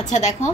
আচ্ছা দেখো,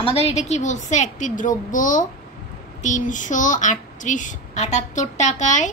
আমাদের এটা কি বলছে, একটি দ্রব্য 378 টাকায়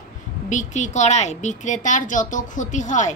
বিক্রি করায় বিক্রেতার যত ক্ষতি হয়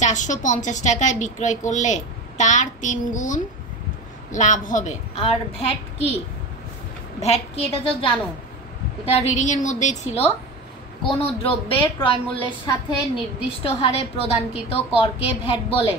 450 টাকায় বিক্রয় করলে তার 3 গুণ লাভ হবে। আর ভ্যাট কি, ভ্যাট কি এটা তো জানো, এটা রিডিংয়ের মধ্যেই ছিল। কোনো দ্রব্যের ক্রয় মূল্যের সাথে নির্দিষ্ট হারে প্রদানকৃত করকে ভ্যাট বলে।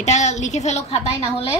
এটা লিখে ফেলো খাতায়, না হলে।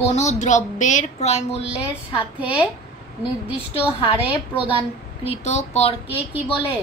কোনো দ্রব্যের ক্রয় মূল্যের সাথে নির্দিষ্ট হারে প্রদানকৃত করকে কি বলে?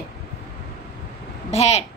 ভ্যাট।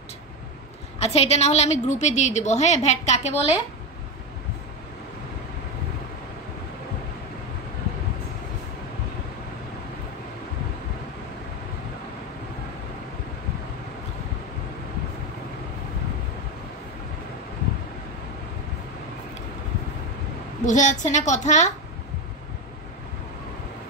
আচ্ছা, এটা না হলে আমি গ্রুপে দিয়ে দেব। হ্যাঁ, ভ্যাট কাকে বলে? বুঝা যাচ্ছে না কথা?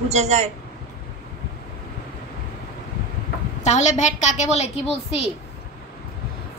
বুঝা যায়। তাহলে ভ্যাট কাকে বলে? কি বলছি?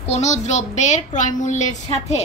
কোনো দ্রব্যের ক্রয় মূল্যের সাথে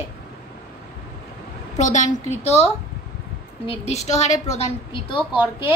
প্রদানকৃত নির্দিষ্ট হারে প্রদানকৃত করকে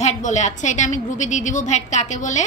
ভ্যাট বলে। আচ্ছা, এটা আমি গ্রুপে দিয়ে দিব, ভ্যাট কাকে বলে।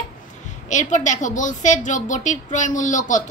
এরপর দেখো বলছে দ্রব্যটির ক্রয় মূল্য কত।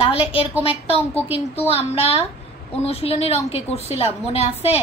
তাহলে এরকম একটা অঙ্ক কিন্তু আমরা অনুশীলনীর অঙ্কে করছিলাম, মনে আছে?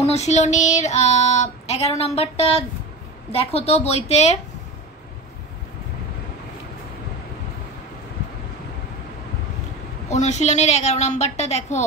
অনুশীলনীর 11 নাম্বারটা দেখো তো বইতে। অনুশীলনীর 11 নাম্বারটা দেখো।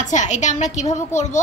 আচ্ছা, এটা আমরা কিভাবে করব?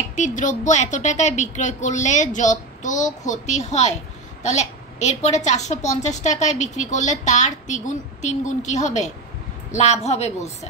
একটি দ্রব্য এত টাকায় বিক্রয় করলে যত ক্ষতি হয়, তাহলে এরপরে 450 টাকায় বিক্রি করলে তার 3 গুণ কি হবে? লাভ হবে বলছে।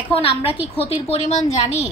এখন আমরা কি ক্ষতির পরিমাণ জানি?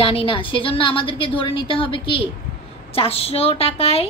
জানি না। সেজন্য আমাদেরকে ধরে নিতে হবে কি 400 টাকায়,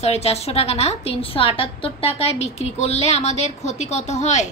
সরি 400 টাকা না, 378 টাকায় বিক্রি করলে আমাদের ক্ষতি কত হয়।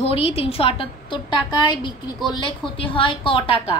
ধরি 378 টাকায় বিক্রি করলে ক্ষতি হয় ক টাকা।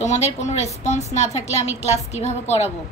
তোমাদের কোনো রেসপন্স না থাকলে আমি ক্লাস কিভাবে করাবো?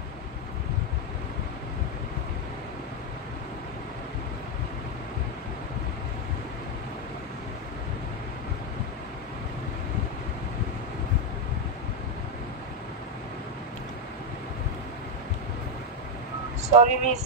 সরি মিস,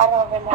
আর হবে না।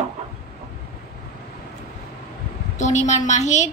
তনিমার মাহিদ,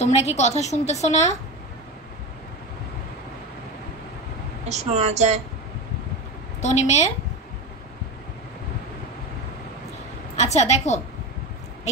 তোমরা কি কথা শুনতেছো না? শোনা যায়। তনিমের, আচ্ছা দেখো,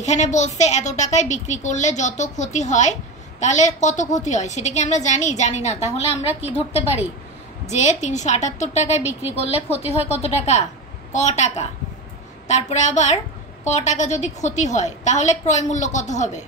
এখানে বলছে এত টাকায় বিক্রি করলে যত ক্ষতি হয়, তাহলে কত ক্ষতি হয় সেটা কি আমরা জানি? জানি না। তাহলে আমরা কি ধরতে পারি যে 378 টাকায় বিক্রি করলে ক্ষতি হয় কত টাকা? ক টাকা। তারপরে আবার ক টাকা যদি ক্ষতি হয় তাহলে ক্রয় মূল্য কত হবে?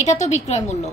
এটা তো বিক্রয় মূল্য,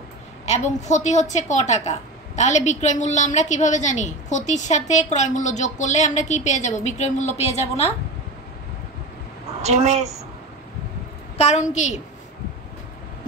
এবং ক্ষতি হচ্ছে ক টাকা। তাহলে বিক্রয় মূল্য আমরা কিভাবে জানি? ক্ষতির সাথে ক্রয় মূল্য যোগ করলে আমরা কি পেয়ে যাব? বিক্রয় মূল্য পেয়ে যাব না? কারণ কি,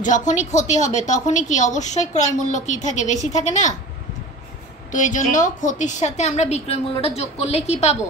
যখনই ক্ষতি হবে তখনই কি অবশ্যই ক্রয় মূল্য কি থাকে? বেশি থাকে না? তো এই জন্য ক্ষতির সাথে আমরা বিক্রয় মূল্যটা যোগ করলে কি পাবো?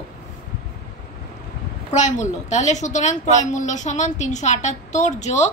ক্রয় মূল্য। তাহলে সুতরাং ক্রয় মূল্য সমান 378 যোগ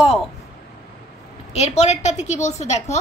ক। এরপরেরটাতে কি বলছে দেখো,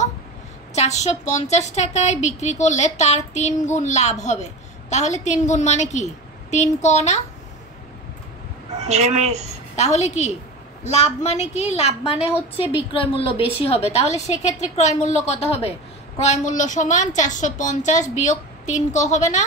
450 টাকায় বিক্রি করলে তার 3 গুণ লাভ হবে। তাহলে 3 গুণ মানে কি? 3 ক না? তাহলে কি লাভ মানে কি? লাভ মানে হচ্ছে বিক্রয় মূল্য বেশি হবে। তাহলে সেক্ষেত্রে ক্রয় মূল্য কত হবে? ক্রয় মূল্য সমান 450 বিয়োগ 3 ক হবে না?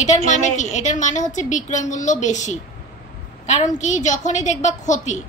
এটার মানে কি? এটার মানে হচ্ছে বিক্রয় মূল্য বেশি। কারণ কি, যখনই দেখবা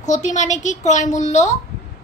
ক্ষতি মানে কি, ক্রয় মূল্য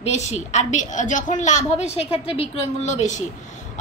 বেশি, আর যখন লাভ হবে সেক্ষেত্রে বিক্রয় মূল্য বেশি।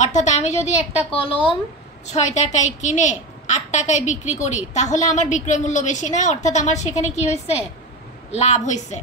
অর্থাৎ আমি যদি একটা কলম 6 টাকায় কিনে 8 টাকায় বিক্রি করি, তাহলে আমার বিক্রয় মূল্য বেশি না? অর্থাৎ আমার সেখানে কি হয়েছে? লাভ হয়েছে।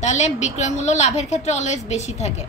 তাহলে বিক্রয় মূল্য লাভের ক্ষেত্রে অলওয়েজ বেশি থাকে।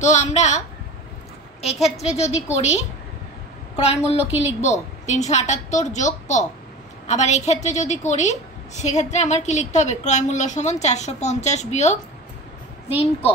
তো আমরা এক্ষেত্রে যদি করি, ক্রয় মূল্য কি লিখব? 378 যোগ ক। আবার এক্ষেত্রে যদি করি, সেক্ষেত্রে আমার কি লিখতে হবে? ক্রয় মূল্য সমান 450 বিয়োগ 3 ক।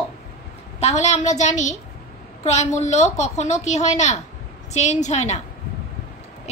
তাহলে আমরা জানি ক্রয় মূল্য কখনো কি হয় না? চেঞ্জ হয় না।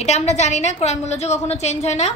এটা আমরা জানি না, ক্রয় মূল্য যে কখনো চেঞ্জ হয় না।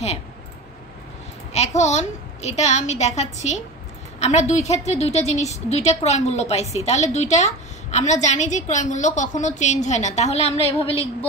হ্যাঁ, এখন এটা আমি দেখাচ্ছি। আমরা দুই ক্ষেত্রে দুইটা ক্রয় মূল্য পাইছি। তাহলে দুইটা আমরা জানি যে ক্রয় মূল্য কখনো চেঞ্জ হয় না। তাহলে আমরা এভাবে লিখব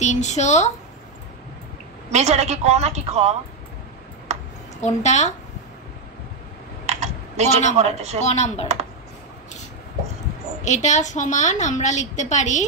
300। এটা কি ক নাকি খ? কোনটা? ক নাম্বার। এটা সমান আমরা লিখতে পারি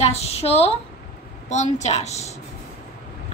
450।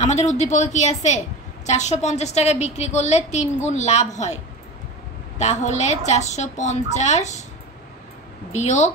আমাদের উদ্দীপকে কি আছে? 450 টাকা বিক্রি করলে 3 গুণ লাভ হয়। তাহলে 450 বিয়োগ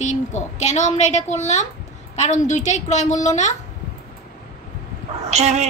3 ক। কেন আমরা এটা করলাম? কারণ দুইটাই ক্রয় মূল্য না?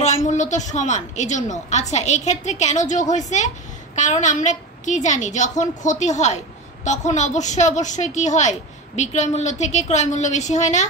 ক্রয় মূল্য তো সমান, এজন্য। আচ্ছা, এই ক্ষেত্রে কেন যোগ হয়েছে? কারণ আমরা কি জানি, যখন ক্ষতি হয় তখন অবশ্যই কি হয়? বিক্রয় মূল্য থেকে ক্রয় মূল্য বেশি হয় না?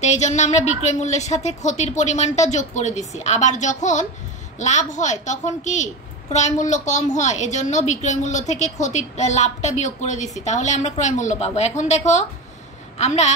তো এই জন্য আমরা বিক্রয় মূল্যের সাথে ক্ষতির পরিমাণটা যোগ করে দিছি। আবার যখন লাভ হয় তখন কি ক্রয় মূল্য কম হয়, এজন্য বিক্রয় মূল্য থেকে লাভটা বিয়োগ করে দিছি। তাহলে আমরা ক্রয় মূল্য পাবো। এখন দেখো, আমরা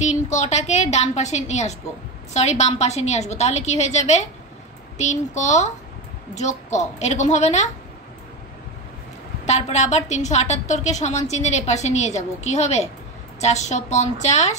3 কটাকে ডান পাশে নিয়ে আসবো, বাম পাশে নিয়ে আসবো। তাহলে কি হয়ে যাবে? 3 ক যোগ ক, এরকম হবে না? তারপরে আবার 378কে সমান চিহ্নের এপাশে নিয়ে যাব। কি হবে? 450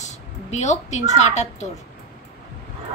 বিয়োগ 378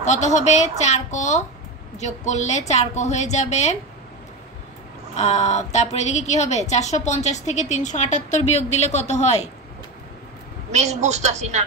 কত হবে? 4 ক। যোগ করলে 4 ক হয়ে যাবে। তারপরে এদিকে কি হবে? 450 থেকে 378 বিয়োগ দিলে কত হয়? মিস বুঝতাছি না।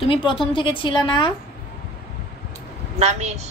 তুমি প্রথম থেকে ছিল না? না মিস।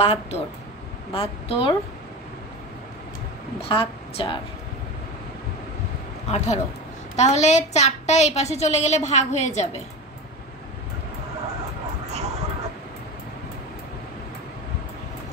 72 ভাগ 4 18। তাহলে 4টা এই পাশে চলে গেলে ভাগ হয়ে যাবে।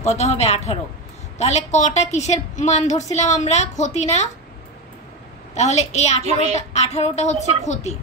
কত হবে? 18। তাহলে কটা কিসের মান ধরছিলাম আমরা? ক্ষতি না? তাহলে এই 18টা হচ্ছে ক্ষতি।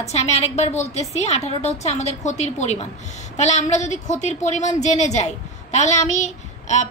আচ্ছা, আমি আরেকবার বলতেছি, 18টা হচ্ছে আমাদের ক্ষতির পরিমাণ। তাহলে আমরা যদি ক্ষতির পরিমাণ জেনে যাই, তাহলে আমি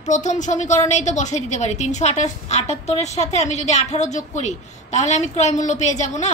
প্রথম সমীকরণেই তো বসাই দিতে পারি। 378-এর সাথে আমি যদি 18 যোগ করি, তাহলে আমি ক্রয় মূল্য পেয়ে যাব না?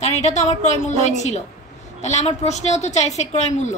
কারণ এটা তো আমার ক্রয় মূল্যই ছিল। তাহলে আমার প্রশ্নেও তো চাইছে ক্রয় মূল্য।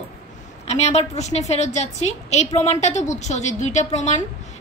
আমি আবার প্রশ্নে ফেরত যাচ্ছি। এই প্রমাণটা তো বুঝছো যে দুইটা প্রমাণ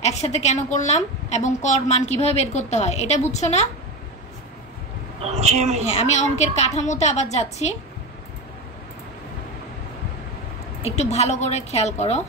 একসাথে কেন করলাম এবং কর মান কিভাবে বের করতে হয়, এটা বুঝছো না? হ্যাঁ, আমি অঙ্কের কাঠামোতে আবার যাচ্ছি, একটু ভালো করে খেয়াল করো।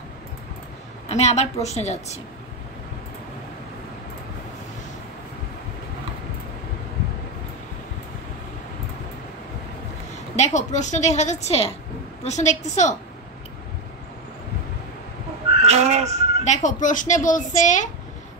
আমি আবার প্রশ্নে যাচ্ছি। দেখো, প্রশ্ন দেখা যাচ্ছে? প্রশ্ন দেখতেছো? দেখো, প্রশ্নে বলছে,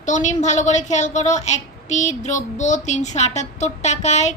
তনিম ভালো করে খেয়াল করো, একটি দ্রব্য 378 টাকায়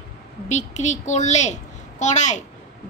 বিক্রি করায়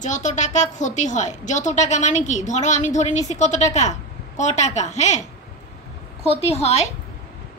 যত টাকা ক্ষতি হয়, যত টাকা মানে কি, ধরো আমি ধরে নিছি কত টাকা? ক টাকা। হ্যাঁ, ক্ষতি হয়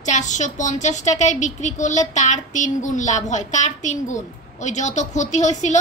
450 টাকায় বিক্রি করলে তার 3 গুণ লাভ হয়। কার 3 গুণ? ওই যত ক্ষতি হয়েছিল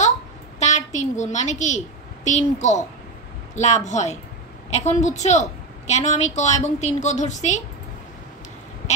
তার 3 গুণ, মানে কি 3 ক লাভ হয়। এখন বুঝছো কেন আমি ক এবং 3 ক ধরছি?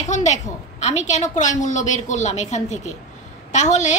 এখন দেখো, আমি কেন ক্রয় মূল্য বের করলাম এখান থেকে। তাহলে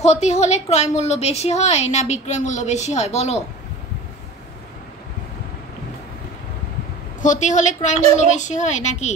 ক্ষতি হলে ক্রয় মূল্য বেশি হয় না বিক্রয় মূল্য বেশি হয়? বলো। ক্ষতি হলে ক্রয় মূল্য বেশি হয় নাকি?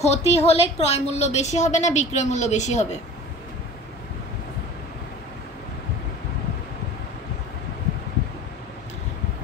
ক্ষতি হলে ক্রয় মূল্য বেশি হবে না বিক্রয় মূল্য বেশি হবে?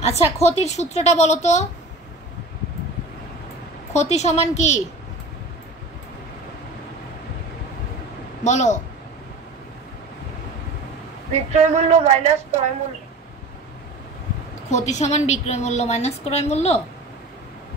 আচ্ছা, ক্ষতির সূত্রটা বলো তো। ক্ষতি সমান কি বলো? বিক্রয় মূল্য মাইনাস ক্রয় মূল্য। ক্ষতি সমান বিক্রয় মূল্য মাইনাস ক্রয় মূল্য।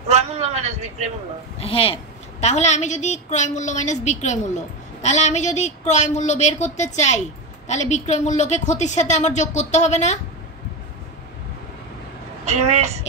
ক্রয় মূল্য মাইনাস বিক্রয় মূল্য। হ্যাঁ, তাহলে আমি যদি ক্রয় মূল্য মাইনাস বিক্রয় মূল্য, তাহলে আমি যদি ক্রয় মূল্য বের করতে চাই তাহলে বিক্রয় মূল্যকে ক্ষতির সাথে আমার যোগ করতে হবে না?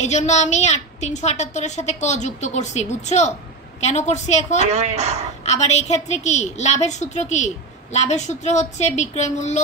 এই জন্য আমি 378-এর সাথে ক যুক্ত করছি, বুঝছো কেন করছি এখন? আবার এই ক্ষেত্রে কি লাভের সূত্র কি? লাভের সূত্র হচ্ছে বিক্রয় মূল্য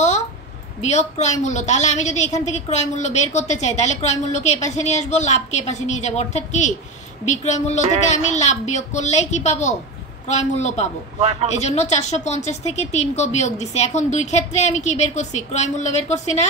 বিয়োগ ক্রয় মূল্য। তাহলে আমি যদি এখান থেকে ক্রয় মূল্য বের করতে চাই তাহলে ক্রয় মূল্যকে এপাশে নিয়ে আসবো, লাভকে এপাশে নিয়ে যাবো। অর্থাৎ কি বিক্রয় মূল্য থেকে আমি লাভ বিয়োগ করলেই কি পাবো? ক্রয় মূল্য পাবো। এই জন্য 450 থেকে 3 ক বিয়োগ দিছি। এখন দুই ক্ষেত্রে আমি কি বের করছি? ক্রয় মূল্য বের করছি না,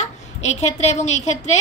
এই ক্ষেত্রে এবং এই ক্ষেত্রে।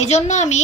এই জন্য আমি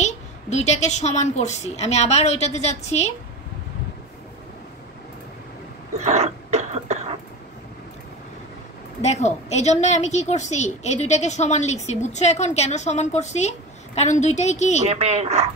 দুইটাকে সমান করছি। আমি আবার ওইটাতে যাচ্ছি। দেখো, এই জন্য আমি কি করছি? এই দুইটাকে সমান লিখছি। বুঝছো এখন কেন সমান করছি? কারণ দুইটাই কি,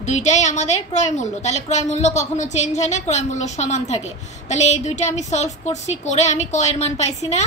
দুইটাই আমাদের ক্রয় মূল্য। তাহলে ক্রয় মূল্য কখনো চেঞ্জ হয় না, ক্রয় মূল্য সমান থাকে। তাহলে এই দুইটা আমি সলভ করছি, করে আমি ক এর মান পাইছি না?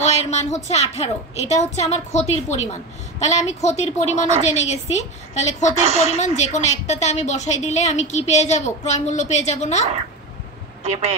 ক এর মান হচ্ছে 18। এটা হচ্ছে আমার ক্ষতির পরিমাণ। তাহলে আমি ক্ষতির পরিমাণও জেনে গেছি। তাহলে ক্ষতির পরিমাণ যে কোনো একটাতে আমি বসাই দিলে আমি কি পেয়ে যাব? ক্রয় মূল্য পেয়ে যাব না?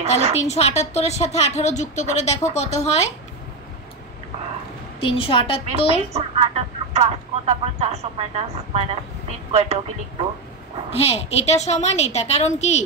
তাহলে 378-এর সাথে 18 যুক্ত করে দেখো কত হয়। 378 হ্যাঁ, এটা সমান এটা। কারণ কি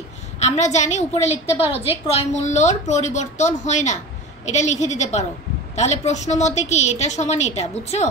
আমরা জানি, উপরে লিখতে পারো যে ক্রয় মূল্যর পরিবর্তন হয় না, এটা লিখে দিতে পারো। তাহলে প্রশ্ন মতে কি এটা সমান এটা, বুঝছো?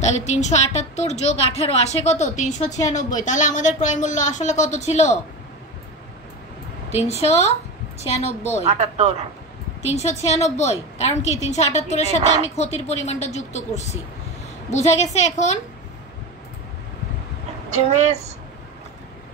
তাহলে 378 যোগ 18 আসে কত? 396। তাহলে আমাদের ক্রয় মূল্য আসলে কত ছিল? 396। কারণ কি 378-এর সাথে আমি ক্ষতির পরিমাণটা যুক্ত করছি। বুঝা গেছে এখন?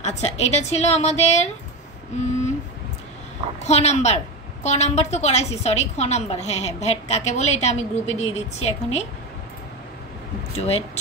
আচ্ছা, এটা ছিল আমাদের খ নাম্বার। ক নাম্বার তো করাইছি, সরি, খ নাম্বার। হ্যাঁ হ্যাঁ, ভ্যাট কাকে বলে এটা আমি গ্রুপে দিয়ে দিচ্ছি এখনই। ওয়েট।